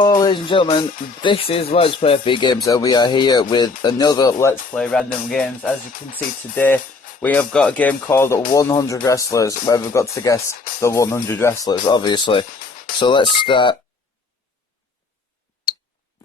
Hello ladies and gentlemen, this is Let's Play Games and we are here with another Let's Play Random Games. As you can see today, we have got a game called 100 Wrestlers, where we've got to guess the 100 wrestlers, obviously. So let's start.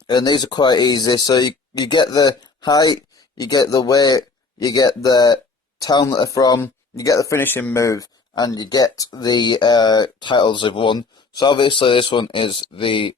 And these are quite easy, so you get the height, you get the weight, you get the town that they're from, you get the finishing move, and you get the titles they've won. So obviously this one is the...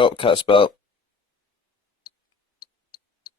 Oh, can't spell.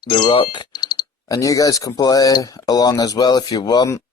The Rock. And you guys can play along as well if you want.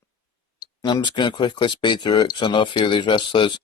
I'm just going to quickly speed through it because I know a few of these wrestlers.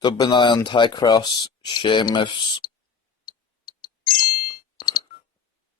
Dublin Ireland, High Cross, Sheamus.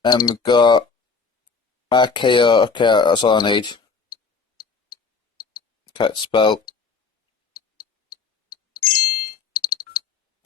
And we've got RKO. Okay, that's all I need. Can't spell.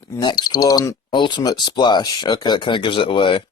Next one, Ultimate Splash. Okay, that kind of gives it away.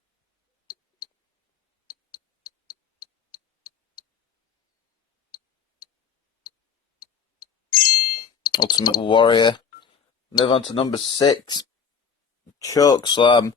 Ultimate Warrior. Move on to number 6, Choke Slam.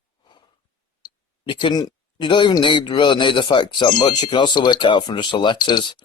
You don't even really need the facts that much. You can also work it out from just the letters.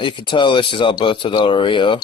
You can tell this is Alberto Del Rio.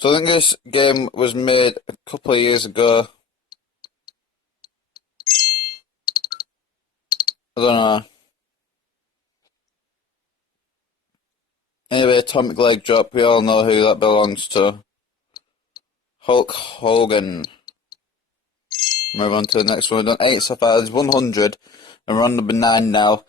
So I think this game was made a couple of years ago. I don't know. Anyway, Atomic Leg Drop, we all know who that belongs to. Hulk Hogan. Move on to the next one. We've done 8 so far. There's 100, and we're on number 9 now.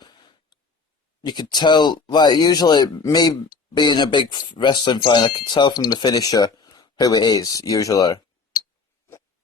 You could tell, like, usually, me being a big wrestling fan, I can tell from the finisher who it is, usually.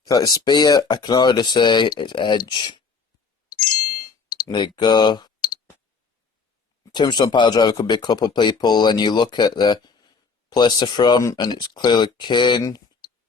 So it's Spear, I can already say it's Edge. There you go. Tombstone Piledriver could be a couple of people, and you look at the place they're from, and it's clearly Kane.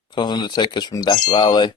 Because Undertaker's from Death Valley.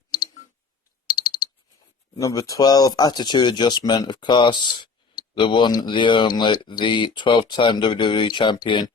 Number 12, Attitude Adjustment, of course. The one, the only, the 12-time WWE Champion,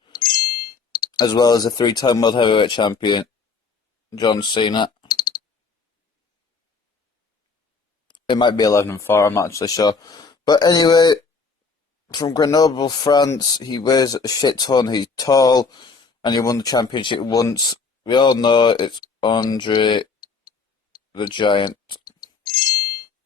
as well as the 3-time World Heavyweight Champion, John Cena. It might be 11-4, I'm not actually sure. But anyway, from Grenoble, France, he weighs a shit ton, he's tall, and he won the championship once. We all know it's Andre the Giant.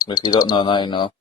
If you don't know now, you know.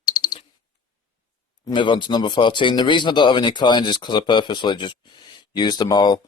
Move on to number 14. The reason I don't have any coins is because I purposely just used them all.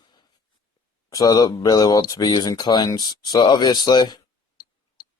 So I don't really want to be using coins. So obviously,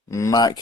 Mark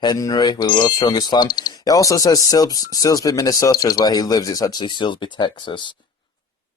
Henry with the world's strongest slam. It also says Silsby, Minnesota is where he lives. It's actually Silsby, Texas.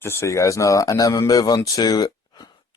Just so you guys know that. And then we move on to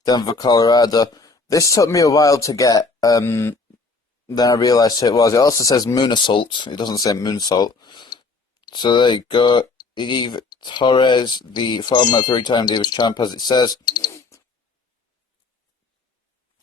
Denver, Colorado. This took me a while to get. Then I realised who it was. It also says Moon Assault. It doesn't say Moonsault. So there you go. Eve Torres, the former 3-time Divas champ, as it says.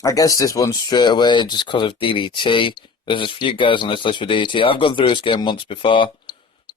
I guess this one straight away just because of DDT. There's a few guys on this list with DDT. I've gone through this game once before,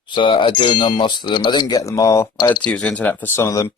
so I do know most of them. I didn't get them all. I had to use the internet for some of them.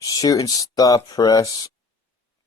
Shooting Star Press.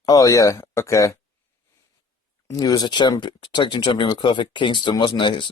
Oh yeah, okay. He was a tag team champion with Kofi Kingston, wasn't he? It's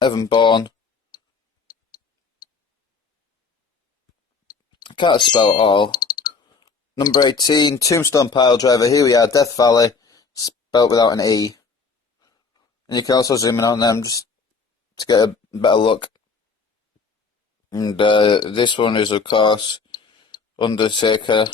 Evan Bourne. I can't spell it all. Number 18, Tombstone Piledriver. Here we are, Death Valley, spelled without an E. And you can also zoom in on them just to get a better look. And this one is, of course, Undertaker.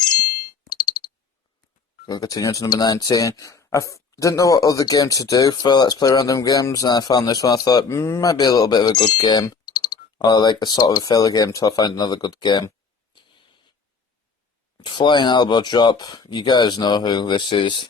We'll continue to number 19. I didn't know what other game to do for Let's Play Random Games, and I found this one. I thought, might be a little bit of a good game. Or like a sort of a filler game till I find another good game. Flying Elbow Drop. You guys know who this is.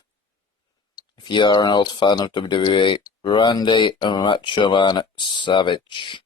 If you are an old fan of WWE. Randy and Macho Man Savage.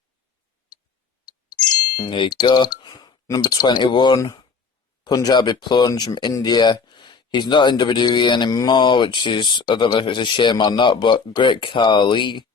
And there you go. Number 21. Punjabi Plunge from India. He's not in WWE anymore, which is, I don't know if it's a shame or not, but Great Khali.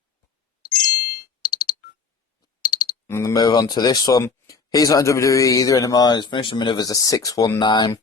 And then move on to this one. He's not in WWE either anymore. His finishing maneuver is a 619.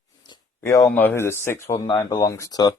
We all know who the 619 belongs to.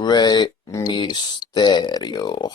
Rey Mysterio.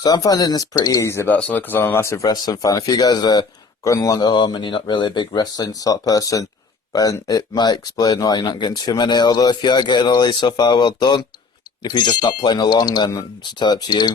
So I'm finding this pretty easy, but that's only because I'm a massive wrestling fan. If you guys are going along at home and you're not really a big wrestling sort of person, then it might explain why you're not getting too many. Although if you are getting all these so far, well done. If you're just not playing along, then it's entirely up to you.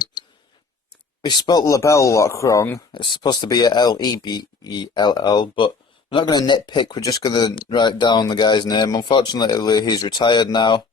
We spelt Lebell lock wrong. It's supposed to be a Lebell, but we're not going to nitpick. We're just going to write down the guy's name. Unfortunately, he's retired now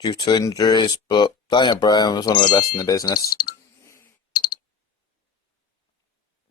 due to injuries, but Daniel Bryan was one of the best in the business.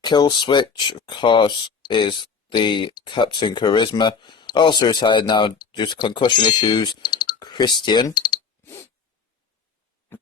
Kill Switch, of course, is the Captain Charisma. Also retired now due to concussion issues, Christian.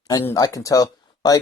And I can tell,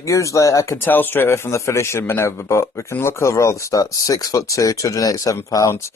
usually I can tell straight away from the finishing maneuver, but we can look over all the stats. 6'2", 287 pounds,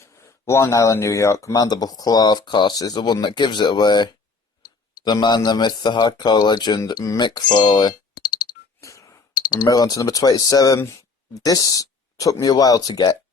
Long Island, New York. Mandible Claw, of course, is the one that gives it away. The man, the myth, the hardcore legend, Mick Foley. We move on to number 27. This took me a while to get.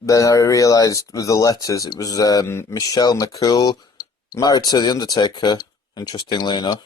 Then I realised with the letters it was Michelle McCool, married to The Undertaker, interestingly enough.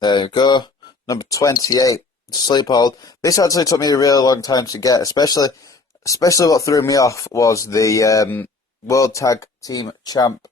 There you go. Number 28, Sleephold. This actually took me a really long time to get, especially what threw me off was the World Tag Team Champ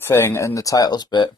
thing in the titles bit.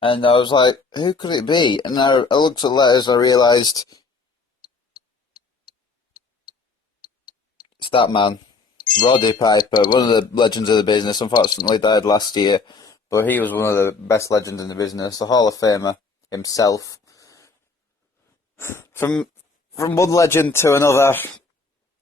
And I was like, who could it be? And I looked at the letters and I realised it's that man, Roddy Piper, one of the legends of the business. Unfortunately died last year, but he was one of the best legends in the business, the Hall of Famer himself. From one legend to another,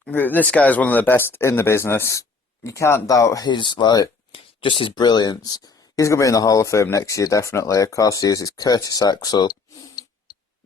this guy is one of the best in the business. You can't doubt his brilliance. He's going to be in the Hall of Fame next year, definitely. Of course he is. It's Curtis Axel,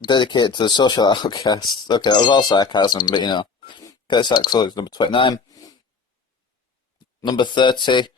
dedicated to the social outcasts. Okay, that was all sarcasm, but you know. Curtis Axel is number 29. Number 30.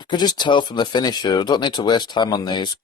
I could just tell from the finisher. I don't need to waste time on these.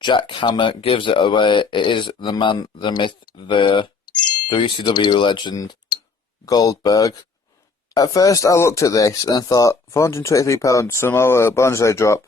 Jack Hammer gives it away. It is the man, the myth, the WCW legend, Goldberg. At first, I looked at this and I thought, £423 Samoa Bonsai drop.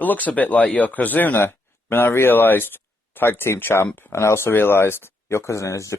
It looks a bit like Yokozuna. Then I realised tag team champ, and I also realised Yokozuna is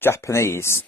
Japanese.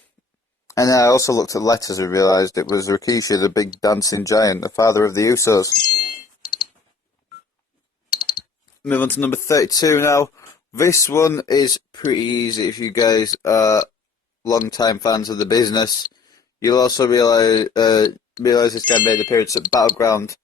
And then I also looked at letters and realised it was Rikishi, the big dancing giant, the father of the Usos. Move on to number 32 now. This one is pretty easy if you guys are long-time fans of the business. You'll also realise this guy made an appearance at Battleground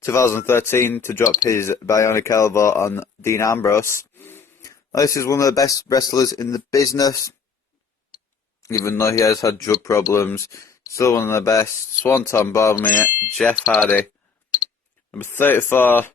2013 to drop his bionic elbow on Dean Ambrose. Now, this is one of the best wrestlers in the business. Even though he has had drug problems, still one of the best. Swanton Bomb, Jeff Hardy. Number 34.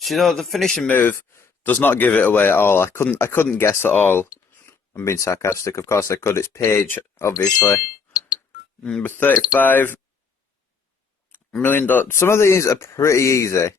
Do you know, the finishing move does not give it away at all. I couldn't guess at all. I'm being sarcastic, of course I could. It's Paige, obviously. Number 35. $1 million. Some of these are pretty easy.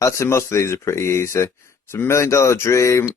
Actually, most of these are pretty easy. It's $1 million dream.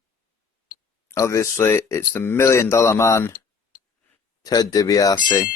Obviously, it's the $1 million man, Ted DiBiase.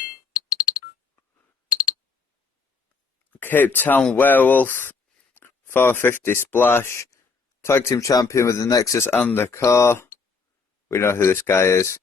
Cape Town Werewolf, 450 Splash. Tag team champion with the Nexus and the car. We know who this guy is.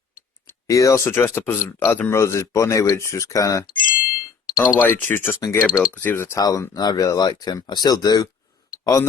He also dressed up as Adam Rose's bunny, which was kind of... I don't know why you choose Justin Gabriel, because he was a talent, and I really liked him. I still do. On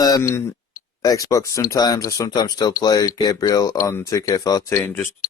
Xbox sometimes, I sometimes still play Gabriel on 2K14, just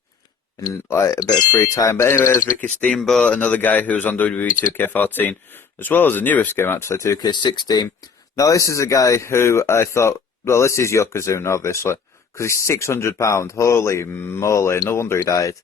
in like a bit of free time. But anyways, Ricky Steamboat, another guy who's on WWE 2K14, as well as the newest game actually, 2K16. Now this is a guy who I thought, well, this is Yokozuna, obviously, because he's £600. Holy moly, no wonder he died.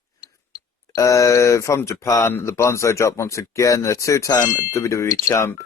From Japan, the Bonsai drop once again, a two-time WWE champ.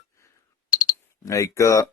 There you go.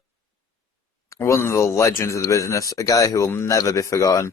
One of the legends of the business, a guy who will never be forgotten.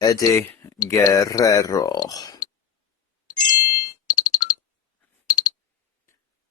Eddie Guerrero.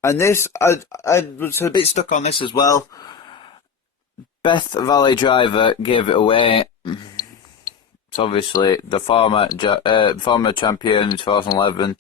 And this, I was a bit stuck on this as well. Beth Valley Driver gave it away. It's obviously the former champion in 2011.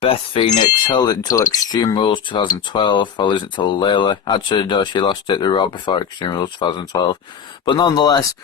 Beth Phoenix held it until Extreme Rules 2012. I lose it to Layla. Actually, no, she lost it the Raw before Extreme Rules 2012. But nonetheless,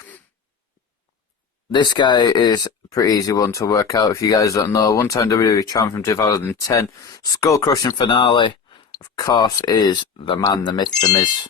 this guy is a pretty easy one to work out. If you guys don't know, one-time WWE champ from 2010, skull-crushing finale, of course, is the man, the myth, the Miz.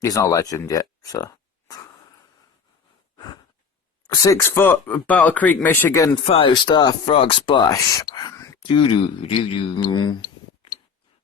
He's not a legend yet, so. 6 foot, Battle Creek, Michigan, 5-star frog splash. Doo-doo-doo-doo.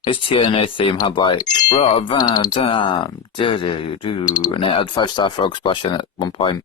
His TNA theme had like, Rob Van Dam, doo-doo-doo, and it had 5-star frog splash in it at one point.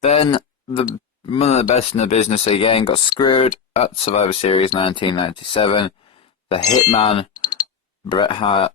Then, one of the best in the business again got screwed at Survivor Series 1997. The Hitman, Bret Hart.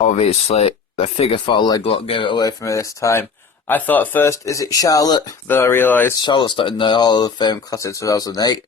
Obviously, the figure 4 leg lock gave it away for me this time. I thought at first, is it Charlotte? Then I realised Charlotte's not in the Hall of Fame Classic 2008.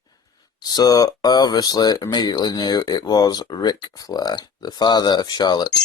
So I obviously immediately knew it was Ric Flair, the father of Charlotte.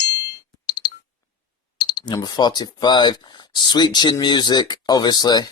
Number 45, Sweet Chin Music, obviously,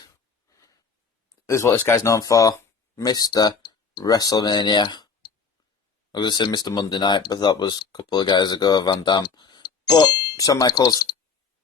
is what this guy's known for. Mr. WrestleMania. I was going to say Mr. Monday Night, but that was a couple of guys ago, Van Dam. But Shawn Michaels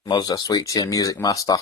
was a Sweet Chin Music master.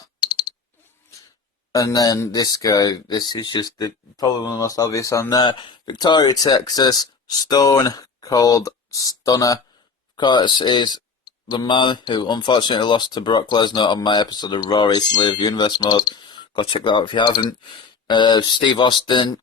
And then this guy, this is just probably one of the most obvious on there. Victoria, Texas, Stone Cold Stunner. Of course, is the man who unfortunately lost to Brock Lesnar on my episode of Raw recently of Universe Mode. Go check that out if you haven't. Steve Austin.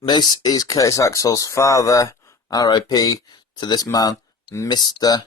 This is Curtis Axel's father. R.I.P. to this man, Mr.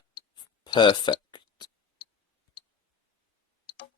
Perfect.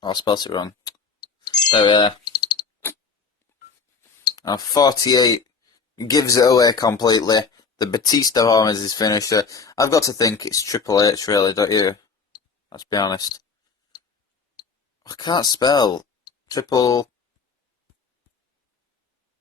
Oh, I spelled it wrong. There we are. And 48 gives it away completely. The Batista arm is his finisher. I've got to think it's Triple H, really, don't you? Let's be honest. I can't spell Triple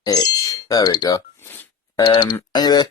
H. There we go. Anyway,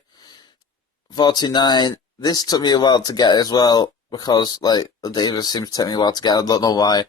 49. This took me a while to get as well, because, like, the Divas seems to take me a while to get. I don't know why.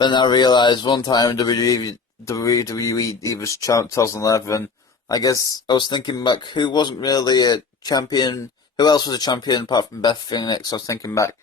Then I realised one time WWE Divas Champ 2011, I guess I was thinking back, who wasn't really a champion? Who else was a champion apart from Beth Phoenix? I was thinking back,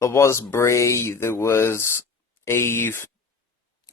there was Brie, there was Eve,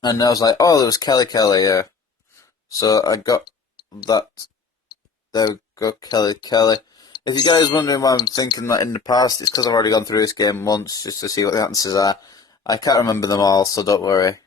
and I was like, oh, there was Kelly, yeah. So I got that. There we go, Kelly. If you guys are wondering why I'm thinking that in the past, it's because I've already gone through this game once just to see what the answers are. I can't remember them all, so don't worry.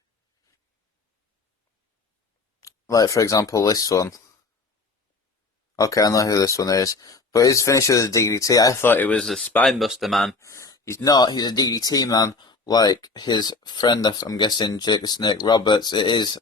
Like, for example, this one. Okay, I know who this one is. But his finisher is a DDT. I thought it was a Spinebuster man. He's not. He's a DDT man, like his friend, I'm guessing, Jake the Snake Roberts. It is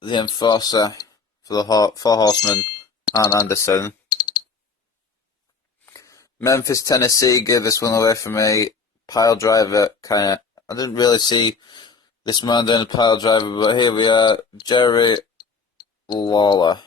the Enforcer for the Four Horsemen, Arn Anderson. Memphis, Tennessee gave this one away for me. Pile driver, kind of. I didn't really see this man doing a pile driver, but here we are. Jerry Lawler.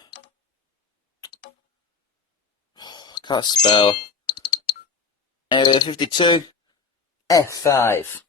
Can't spell. Anyway, 52. F5.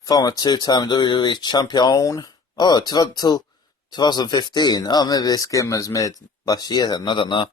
Former 2-time WWE champion. Oh, till 2015. Oh, maybe this game was made last year then. I don't know.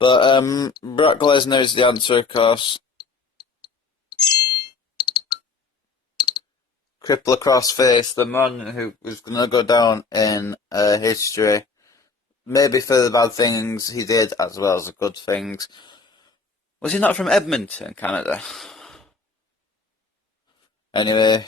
But Brock Lesnar is the answer, of course. Crippler Crossface, the man who was going to go down in history. Maybe for the bad things he did, as well as the good things. Was he not from Edmonton, Canada? Anyway,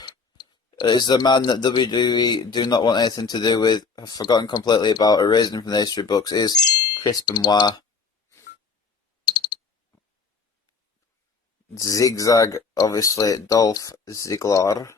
is the man that WWE do not want anything to do with, have forgotten completely about, erased him from the history books, is Chris Benoit. Zigzag, obviously, Dolph Ziggler.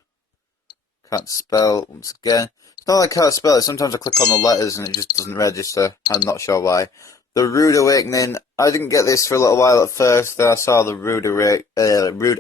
Can't spell once again. It's not like I can't spell it. Sometimes I click on the letters and it just doesn't register. I'm not sure why. The Rude Awakening. I didn't get this for a little while at first. Then I saw the Rude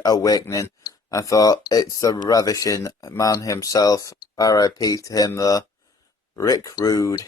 Awakening. I thought it's the ravishing man himself. R.I.P. to him though. Rick Rude.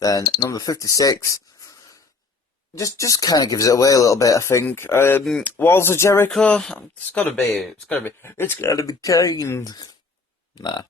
Then number 56. Just kind of gives it away a little bit, I think. Walls of Jericho. It's gotta be Kane. Nah.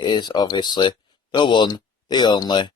is obviously the one, the only,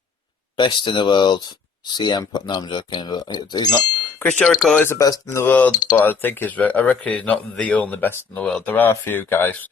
best in the world, CM Punk. No, I'm joking, but he's not. Chris Jericho is the best in the world, but I think I reckon he's not the only best in the world. There are a few guys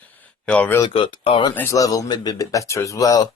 who are really good, or at his level, maybe a bit better as well.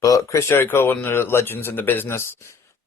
But Chris Jericho, one of the legends in the business.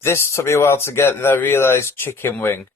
This took me a while to get, and I realised chicken wing.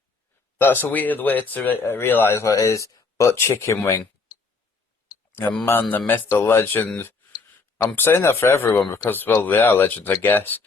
That's a weird way to realise what it is, but chicken wing. The man, the myth, the legend. I'm saying that for everyone because, well, they are legends, I guess.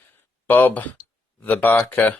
Bob the Barker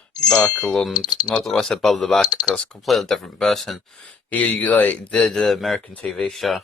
Lund. Not that I said Bob the Barker because it's a completely different person. He did an American TV show.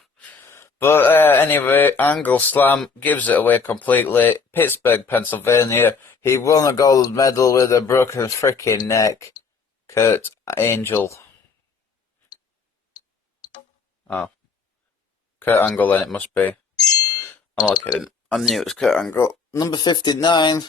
But anyway, Angle Slam gives it away completely. Pittsburgh, Pennsylvania. He won a gold medal with a broken freaking neck. Kurt Angel. Oh. Kurt Angle then it must be. I'm not kidding. I knew it was Kurt Angle. Number 59.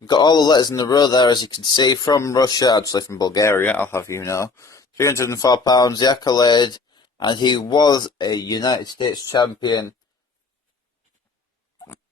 You've got all the letters in a row there, as you can see, from Russia, actually from Bulgaria, I'll have you know. 304 pounds, the accolade, and he was a United States champion.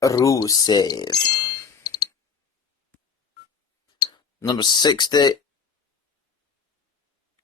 Rusev. Number 60.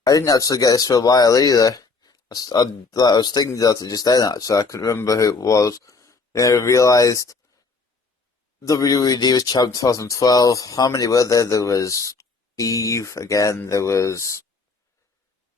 I didn't actually get this for a while either. I was thinking about it just then, actually. I couldn't remember who it was. Then I realised WWE was champ 2012. How many were there? There was Eve again. There was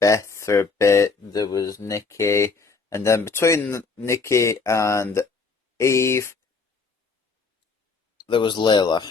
Beth for a bit. There was Nikki. And then between Nikki and Eve, there was Layla.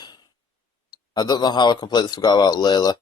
I don't know how I completely forgot about Layla,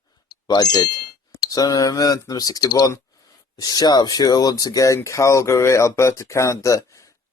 but I did. So number 61, the sharpshooter once again, Calgary, Alberta, Canada.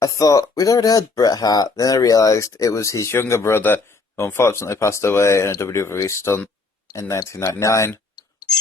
I thought we'd already had Bret Hart. Then I realised it was his younger brother, who unfortunately passed away in a WWE stunt in 1999.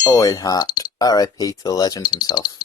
Owen Hart, R.I.P. to the legend himself.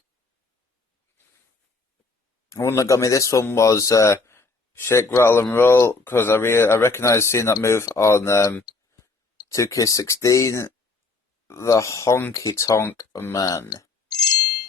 The one that got me this one was Shake, Rattle and Roll, because I recognised seeing that move on 2K16. The Honky Tonk Man.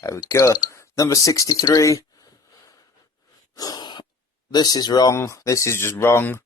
There we go. Number 63. This is wrong. This is just wrong.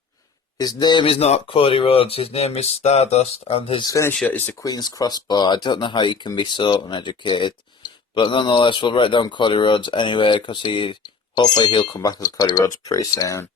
His name is not Cody Rhodes. His name is Stardust, and his finisher is the Queen's Crossbow. I don't know how you can be so uneducated, but nonetheless, we'll write down Cody Rhodes anyway, because hopefully he'll come back as Cody Rhodes pretty soon.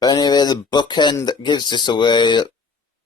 But anyway, the bookend that gives this away,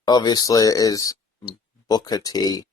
obviously, is Booker T.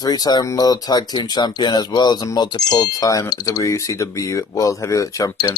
3-time World Tag Team Champion, as well as a multiple-time WCW World Heavyweight Champion.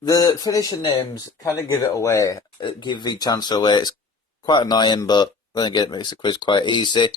The finisher names kind of give it away, give each answer away. It's quite annoying, but then again, it makes the quiz quite easy.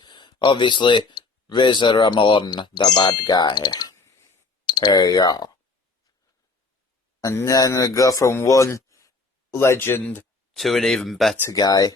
Obviously, Razor Ramon, the bad guy. Here you go. And then I'm going to go from one legend to an even better guy.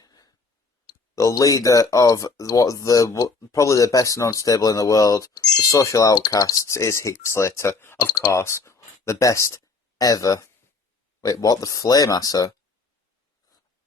The leader of probably the best known stable in the world, the Social Outcasts, is Heath Slater. Of course, the best ever. Wait, what? The Flameasser?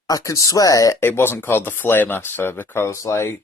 I could swear it wasn't called the Flameasser, because, if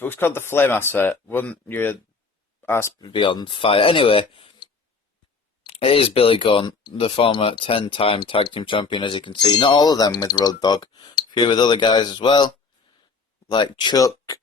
it was called the Flameasser, wouldn't your ass be on fire? Anyway, it is Billy Gunn, the former 10-time tag team champion, as you can see. Not all of them with Road Dogg, a few with other guys as well. Like Chuck,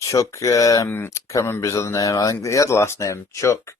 can't remember his other name. I think he had the last name, Chuck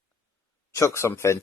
something.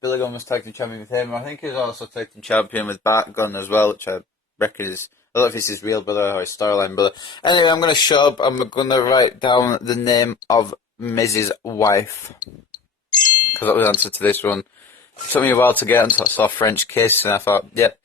Billy Gunn was tag team champion with him. I think he was also tag team champion with Bart Gunn as well, which I reckon is, I don't know if it's his real brother or his storyline brother. Anyway, I'm going to show up. I'm going to write down the name of Mrs. Wife, because that was the answer to this one. It took me a while to get until I saw French Kiss, and I thought, yep.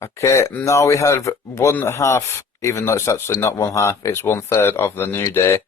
Okay, now we have one half, even though it's actually not one half, it's 1/3 of the New Day.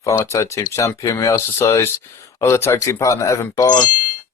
Former tag team champion. We also saw his other tag team partner, Evan Bourne,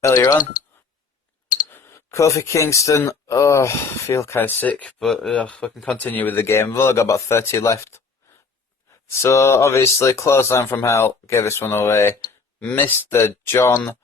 earlier on. Kofi Kingston. Oh, I feel kind of sick, but we can continue with the game. We've only got about 30 left. So, obviously, Clothesline from Hell gave this one away. Mr. John,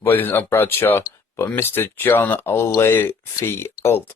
well, he didn't have Bradshaw, but Mr. John Layfield.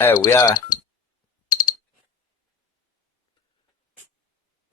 There we are.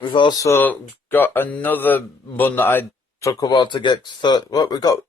We've also got another one that I took a while to get. So, what we got?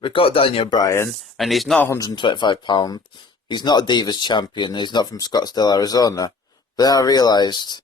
we've got Daniel Bryan, and he's not £125. He's not a Divas champion. He's not from Scottsdale, Arizona. Then I realised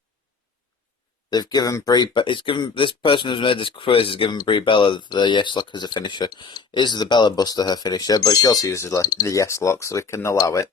they've given this person who's made this quiz has given Brie Bella the Yes Lock as a finisher. This is the Bella Buster her finisher, but she also uses like the Yes Lock, so we can allow it.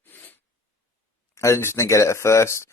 I didn't get it at first.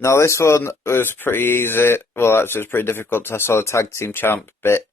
No, this one was pretty easy. Well, actually, it was pretty difficult. I saw the tag team champ bit,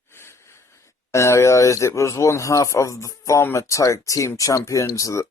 and I realised it was one half of the former tag team champions, the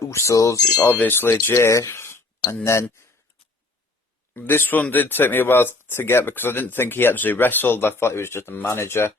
Usos. It's obviously Jay, and then this one did take me a while to get because I didn't think he actually wrestled. I thought he was just a manager.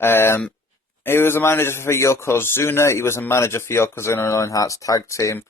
He was a manager for Yokozuna. He was a manager for Yokozuna and Owen Hart's tag team.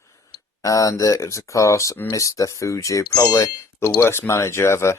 And it was, of course, Mr. Fuji. Probably the worst manager ever.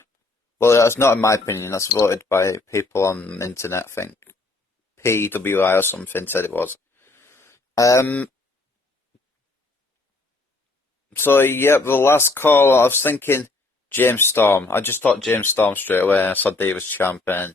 Well, that's not in my opinion. That's voted by people on the internet, I think. PWI or something said it was. So, yeah, the last call, I was thinking James Storm. I just thought James Storm straight away. I saw Davis champ, and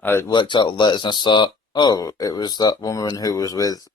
I worked out the letters and I thought, oh, it was that woman who was with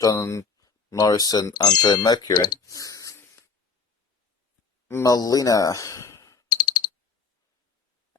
John Morrison and Joe Mercury. Melina.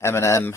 Eminem.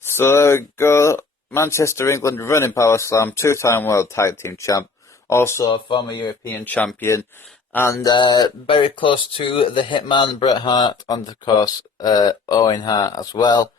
So there we go. Manchester, England running power slam, two-time world tag team champ, also a former European champion, and very close to the Hitman Bret Hart, and of course Owen Hart as well.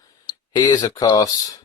He is, of course,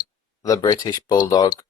the British Bulldog.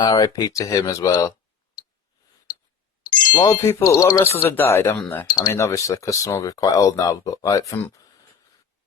R.I.P. to him as well. A lot of wrestlers have died, haven't they? I mean, obviously, because some of them are quite old now, but like from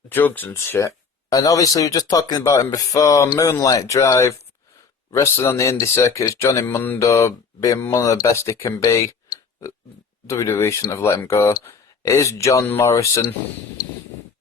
drugs and shit. And obviously, we were just talking about him before. Moonlight Drive, wrestling on the indie circuit is Johnny Mundo, being one of the best he can be. WWE shouldn't have let him go. It is John Morrison.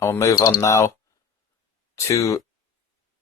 I'll move on now to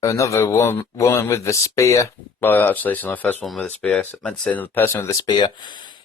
another woman with the spear. Well, actually, it's not the first woman with the spear. I meant to say another person with the spear.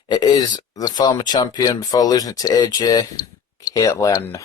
It is the former champion before losing it to AJ, Caitlyn.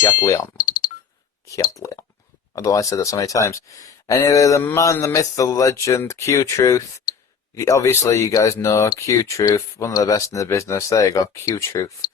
I don't know why I said that so many times. Anyway, the man, the myth, the legend, Q-Truth. Obviously, you guys know Q-Truth, one of the best in the business. There you go, Q-Truth.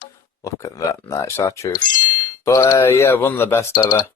Look at that, that's our truth. But yeah, one of the best ever.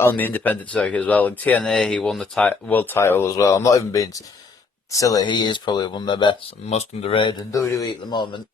On the independent circuit as well. In TNA, he won the world title as well. I'm not even being silly. He is probably one of the best, most underrated in WWE at the moment.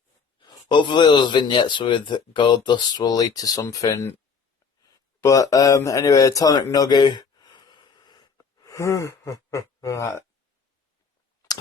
Hopefully, those vignettes with Goldust will lead to something. But anyway, Atomic Nugget. Right. I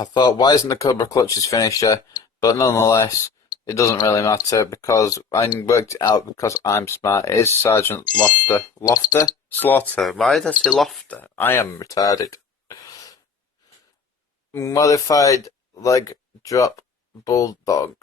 thought, why isn't the Cobra Clutch his finisher? But nonetheless, it doesn't really matter because I worked it out because I'm smart. It is Sergeant Slaughter. Why did I say Lofter? I am retarded. Modified leg drop bulldog.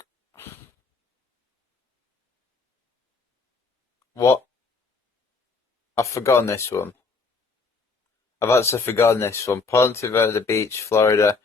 What? I've forgotten this one. I've actually forgotten this one. Ponte Verde Beach, Florida.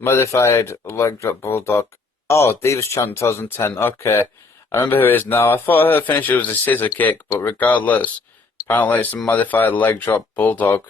Modified leg drop bulldog. Oh, Divas Champ 2010. Okay. I remember who it is now. I thought her finisher was a scissor kick, but regardless, apparently it's a modified leg drop bulldog.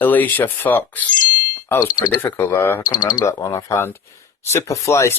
Alicia Fox. That was pretty difficult there. I couldn't remember that one offhand. Superfly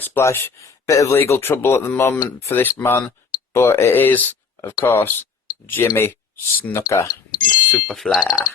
Splash. Bit of legal trouble at the moment for this man, but it is, of course, Jimmy Snuka. Superfly.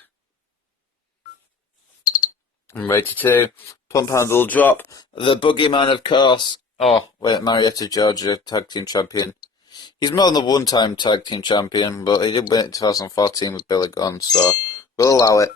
I'm ready to pump handle drop. The Boogeyman, of course. Oh, wait, Marietta Georgia, tag team champion. He's more than a one-time tag team champion, but he did win it in 2014 with Billy Gunn, so we'll allow it.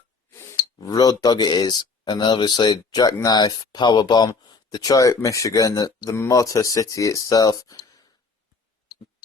Road Dogg it is. And obviously, Jackknife, Powerbomb, Detroit, Michigan, the Motor City itself.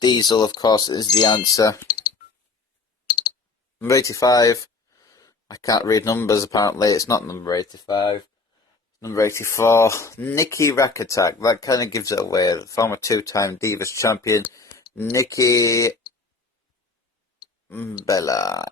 Diesel, of course, is the answer. Number 85. I can't read numbers, apparently. It's not number 85. Number 84. Nikki Rack Attack. That kind of gives it away. The former two-time Divas champion. Nikki Bella.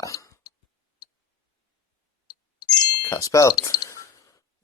Can't spell.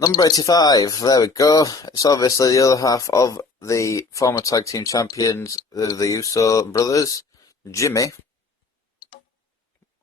Number 85. There we go. It's obviously the other half of the former tag team champions, the Uso brothers. Jimmy.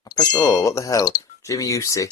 I pressed O, what the hell? Jimmy Usi.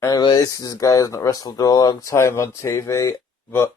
Anyway, this is a guy who's not wrestled in a long time on TV, but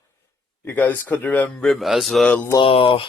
you guys could remember him as a law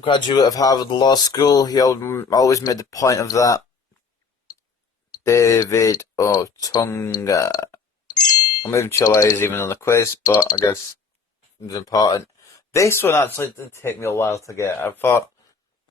graduate of Harvard Law School. He always made the point of that. David Otunga. I'm not even sure why he's even on the quiz, but I guess it's important. This one actually did take me a while to get. I thought,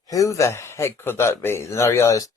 who the heck could that be? Then I realised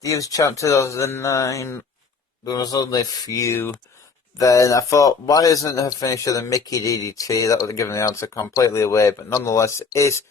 he was champ 2009. There was only a few. Then I thought, why isn't her finisher the Mickey DDT? That would have given the answer completely away, but nonetheless, it is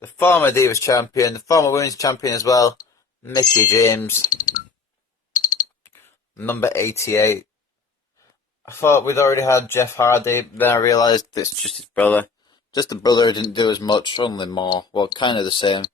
the former Divas champion, the former women's champion as well, Mickie James, number 88. I thought we'd already had Jeff Hardy, then I realised it's just his brother. Just the brother who didn't do as much, only more. Well, kind of the same.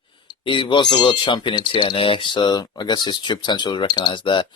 He was the world champion in TNA, so I guess his true potential was recognised there.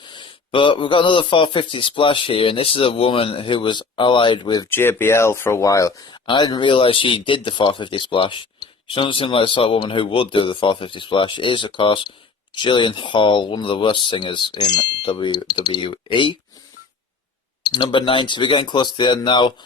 But we've got another 450 splash here, and this is a woman who was allied with JBL for a while. And I didn't realise she did the 450 splash. She doesn't seem like the sort of woman who would do the 450 splash. It is, of course, Jillian Hall, one of the worst singers in WWE. Number 90, we're getting close to the end now.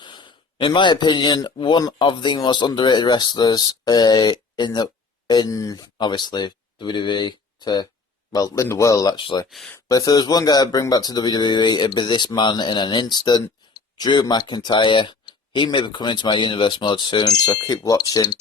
In my opinion, one of the most underrated wrestlers in obviously WWE in the world actually. But if there was one guy I'd bring back to WWE, it'd be this man in an instant, Drew McIntyre. He may be coming into my universe mode soon, so keep watching.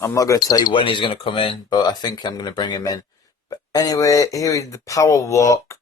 I'm not going to tell you when he's going to come in, but I think I'm going to bring him in. But anyway, here is the Power Walk,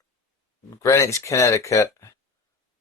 Greenwich, Connecticut.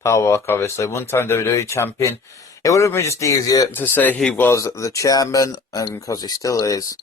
Power Walk, obviously, one-time WWE champion. It would have been just easier to say he was the chairman, and because he still is,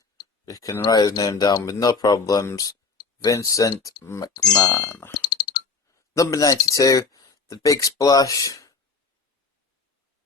you can write his name down with no problems. Vincent McMahon. Number 92, the Big Splash.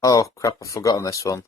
Oh crap, I've forgotten this one.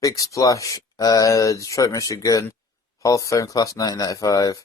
Big Splash, Detroit, Michigan, Hall of Fame class 1995.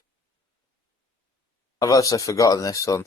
I've actually forgotten this one.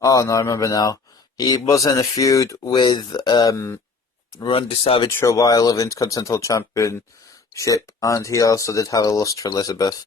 Oh no, I remember now. He was in a feud with Randy Savage for a while of Intercontinental Championship, and he also did have a lust for Elizabeth.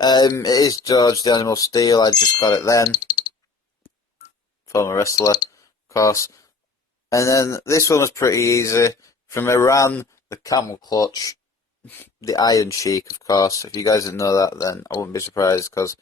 It is George the Animal Steel, I just got it then. Former wrestler, of course. And then this one was pretty easy. From Iran, the Camel Clutch, the Iron Sheik, of course. If you guys didn't know that, then I wouldn't be surprised, because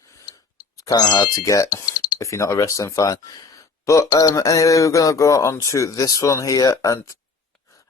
it's kind of hard to get if you're not a wrestling fan. But anyway, we're going to go on to this one here, and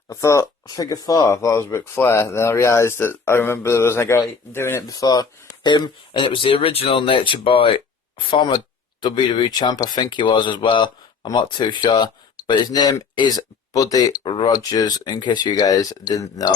I thought, figure four, I thought it was Ric Flair. Then I realised that I remember there was a guy doing it before him, and it was the original Nature Boy, former WWE champ, I think he was as well. I'm not too sure. But his name is Buddy Rogers, in case you guys didn't know.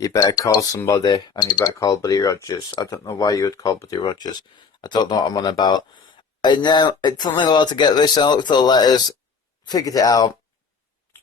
You better call somebody, and you better call Buddy Rogers. I don't know why you would call Buddy Rogers. I don't know what I'm on about. And now, it took me a while to get this, and I looked at the letters, figured it out,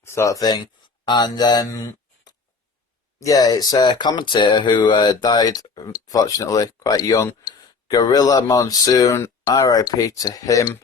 sort of thing. And, yeah, it's a commentator who died, unfortunately, quite young. Gorilla Monsoon, RIP to him.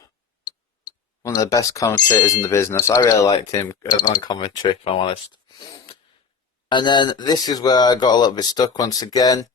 One of the best commentators in the business. I really liked him on commentary, if I'm honest. And then this is where I got a little bit stuck once again.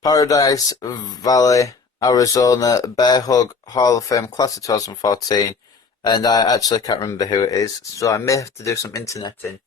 Paradise Valley, Arizona, Bear Hug Hall of Fame class of 2014. And I actually can't remember who it is, so I may have to do some interneting.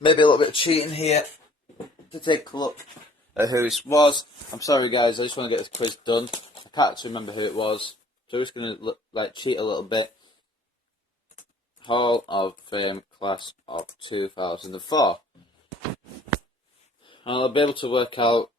Maybe a little bit of cheating here to take a look at who it was. I'm sorry guys, I just want to get this quiz done. I can't actually remember who it was, so I'm just going to cheat a little bit. Hall of Fame class of 2004. And I'll be able to work out,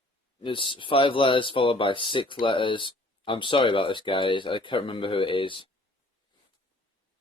it's 5 letters followed by 6 letters. I'm sorry about this guys, I can't remember who it is.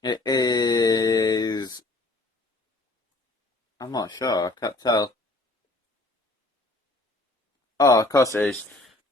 It is... I'm not sure, I can't tell. Oh, of course it is.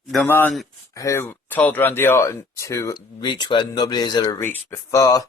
The man who told Randy Orton to reach where nobody has ever reached before.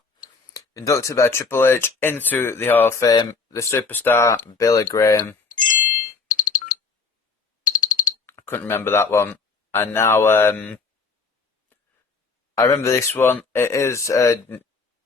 Inducted by Triple H into the Hall of Fame, the superstar Billy Graham. I couldn't remember that one. And now, I remember this one. It is a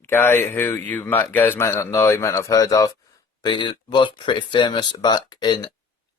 guy who guys might not know, you might not have heard of. but he was pretty famous back in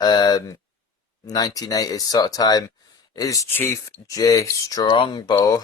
1980s sort of time, is Chief J Strongbow.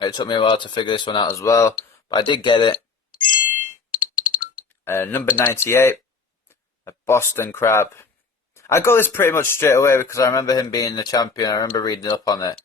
It took me a while to figure this one out as well, but I did get it. Number 98, a Boston Crab. I got this pretty much straight away because I remember him being the champion. I remember reading up on it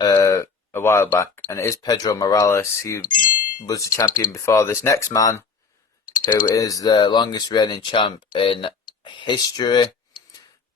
a while back, and it is Pedro Morales. He was the champion before this next man, who is the longest reigning champ in history,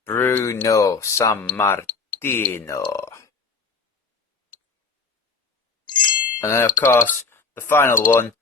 Bruno Sammartino. And then, of course, the final one.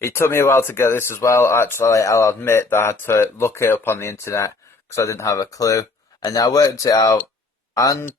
It took me a while to get this as well. Actually, I'll admit that I had to look it up on the internet because I didn't have a clue. And I worked it out. Antonino,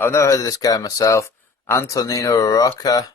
I've never heard of this guy myself. Antonino Rocca.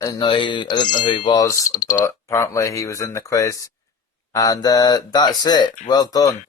I didn't know who he was, but apparently he was in the quiz. And that's it. Well done.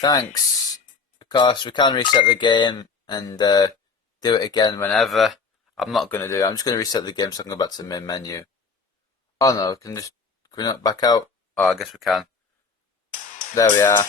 Thanks. Of course, we can reset the game and do it again whenever. I'm not going to do it. I'm just going to reset the game so I can go back to the main menu. Oh no, can we not back out? Oh, I guess we can. There we are.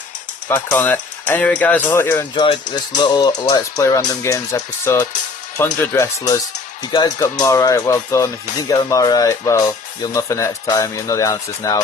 Back on it. Anyway, guys, I hope you enjoyed this little Let's Play Random Games episode. 100 wrestlers. If you guys got them alright, well done. If you didn't get them alright, well, you'll know for next time. You'll know the answers now.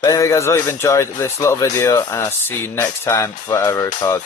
But anyway, guys, I hope you've enjoyed this little video, and I'll see you next time for whatever I record.